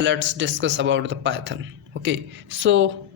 Let's discuss about the Python. Okay, so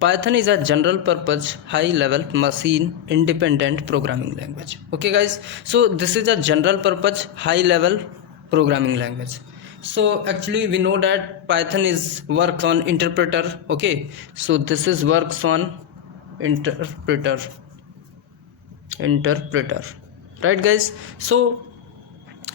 Python is a general purpose high level machine independent programming language. Okay guys, so this is a general purpose high level programming language. So actually we know that Python is works on interpreter. Okay, so this is works on interpreter, right guys? So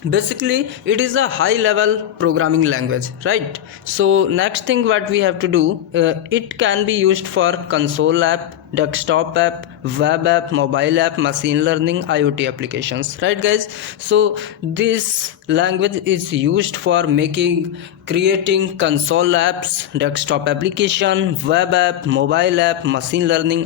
basically it is a high level programming language, right? So next thing what we have to do, it can be used for console app, desktop app, web app, mobile app, machine learning, IoT applications, right guys? So this language is used for creating console apps, desktop application, web app, mobile app, machine learning,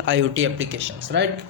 IoT applications, right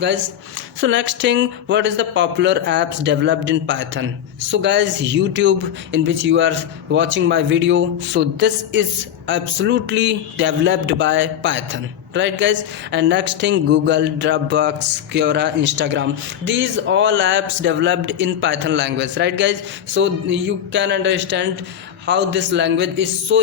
guys? So next thing, what is the popular apps developed in Python? So guys, YouTube, in which you are watching my video, so this is absolutely developed by Python, right guys? And next thing, Google, Dropbox, Quora, Instagram, these all apps developed in Python language, right guys? So you can understand how this language is so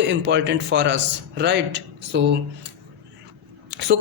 important for us, right? So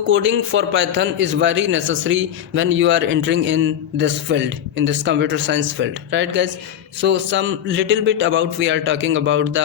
coding for Python is very necessary when you are entering in this field, in this computer science field, right guys? So some little bit about we are talking about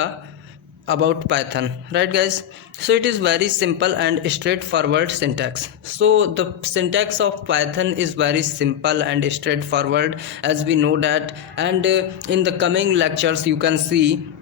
Python, right guys? So it is very simple and straightforward syntax. So the syntax of Python is very simple and straightforward, as we know that, and in the coming lectures you can see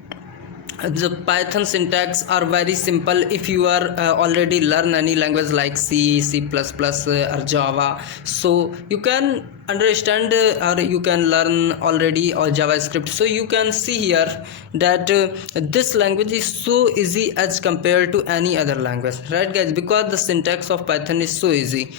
the Python syntax are very simple. If you are already learn any language like C++, or Java, so you can understand or you can learn already or JavaScript. So you can see here that this language is so easy as compared to any other language, right guys? Because the syntax of Python is so easy,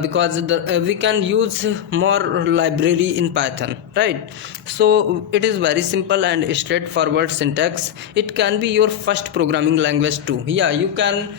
because we can use more library in Python, right? So it is very simple and straightforward syntax. It can be your first programming language too. Yeah, you can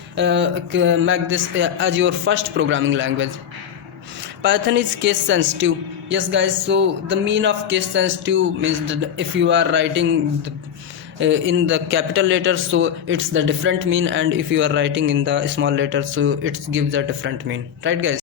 make this as your first programming language. Python is case sensitive. Yes guys, so the mean of case sensitive means that if you are writing in the capital letters, so it's the different mean, and if you are writing in the small letters, so it gives a different mean, right guys?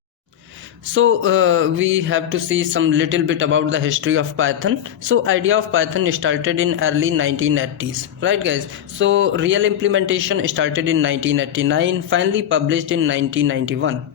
So we have to see some little bit about the history of Python. So idea of Python started in early 1980s, right guys? So real implementation started in 1989, finally published in 1991.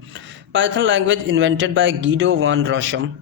Python language invented by Guido van Rossum.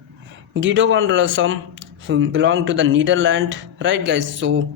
Guido van Rossum belonged to the Netherlands, right guys? So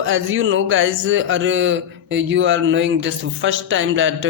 as you know guys, you are knowing this first time that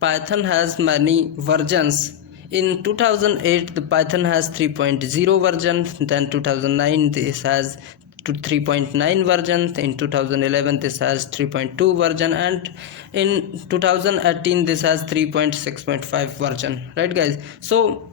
Python has many versions. In 2008 the Python has 3.0 version, then 2009 this has to 3.9 version, in 2011 this has 3.2 version, and in 2018 this has 3.6.5 version, right guys? So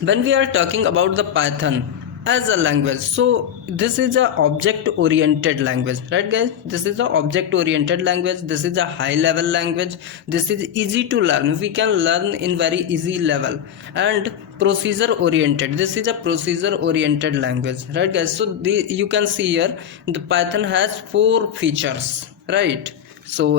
when we are talking about the Python as a language, so this is a object oriented language, right guys? This is a object oriented language. This is a high level language. This is easy to learn. We can learn in very easy level. And procedure oriented, this is a procedure oriented language, right guys? So you can see here the Python has 4 features, right? So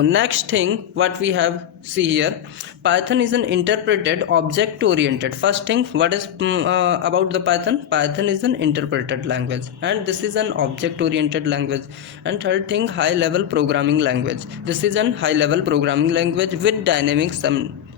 next thing what we have see here, Python is an interpreted object oriented. First thing, what is about the Python? Python is an interpreted language, and this is an object oriented language. And third thing, high level programming language. This is an high level programming language with dynamic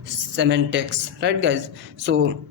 semantics, right guys? So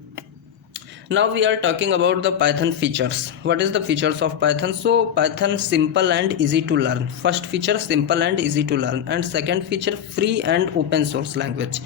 now we are talking about the Python features. What is the features of Python? So Python simple and easy to learn. First feature, simple and easy to learn. And second feature, free and open source language.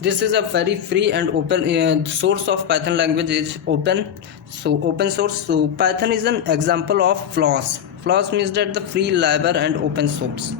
This is a very free and open source of Python language is open. So open source. So Python is an example of FLOSS. FLOSS means that the free, library and open source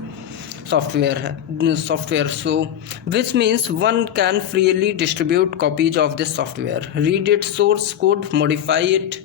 software, so which means one can freely distribute copies of this software, read its source code, modify it,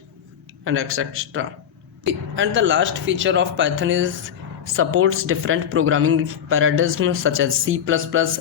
and etc. And the last feature of Python is supports different programming paradigms such as C++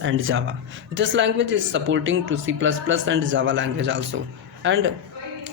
and Java. This language is supporting to C++ and Java language also, and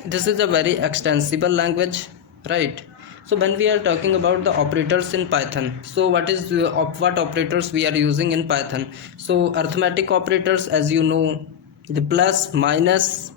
this is a very extensible language, right? So when we are talking about the operators in Python, so what operators we are using in Python? So arithmetic operators, as you know, the plus, minus,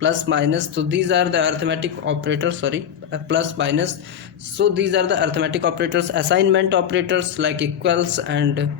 so these are the arithmetic operators, sorry, plus, minus. So these are the arithmetic operators. Assignment operators like equals, and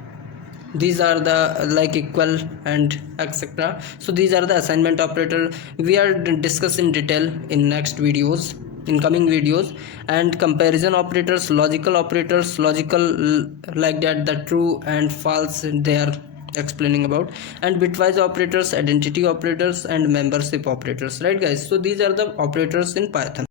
these are the like equal and etc. So these are the assignment operator. We are discuss in detail in next videos, in coming videos. And comparison operators, logical operators, like that, the true and false they are explaining about. And bitwise operators, identity operators, and membership operators, right guys? So these are the operators in Python.